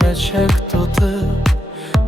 çeçek tutup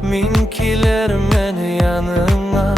minkiler meni yanına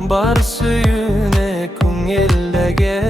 bar suyune kungeldege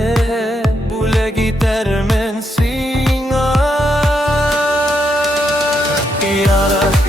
bule gider men sina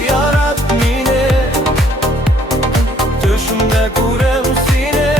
yarat mine düşümde kurem sine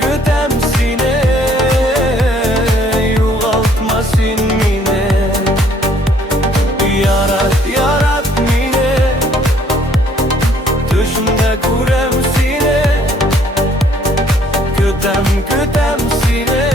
gödem sine yuğaltma sin mine yarat mine düşümde kurem sine gödem sine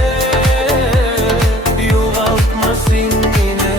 yuğaltma sin mine.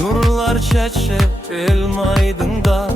Nurlar çeçep elmaydında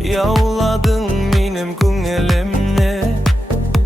yavladın benim küngelimne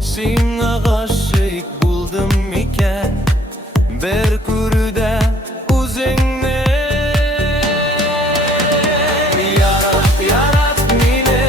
Sina gaşık buldum iken Berkürüde uzenne yarat mine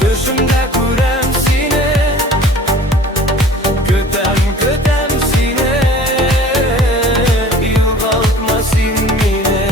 düşümde kurem sine gödem sine yuğaltma sin mine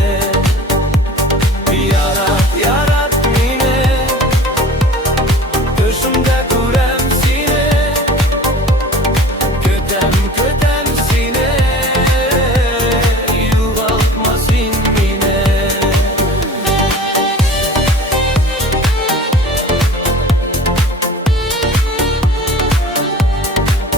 yarat mine düşümde kurem sine gödem sine yuğaltma sin mine.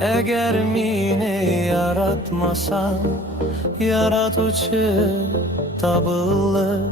Eğer mine yaratmasan yaratıcı tabılı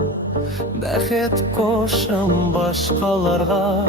Bəxet koşum başkalarga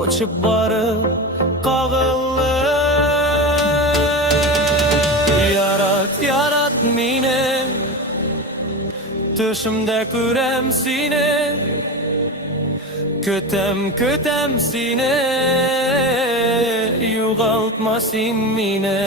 uçup barıp kağılı Yarat mine düşümde kurem sine Kötem sine yuğaltma sin mine.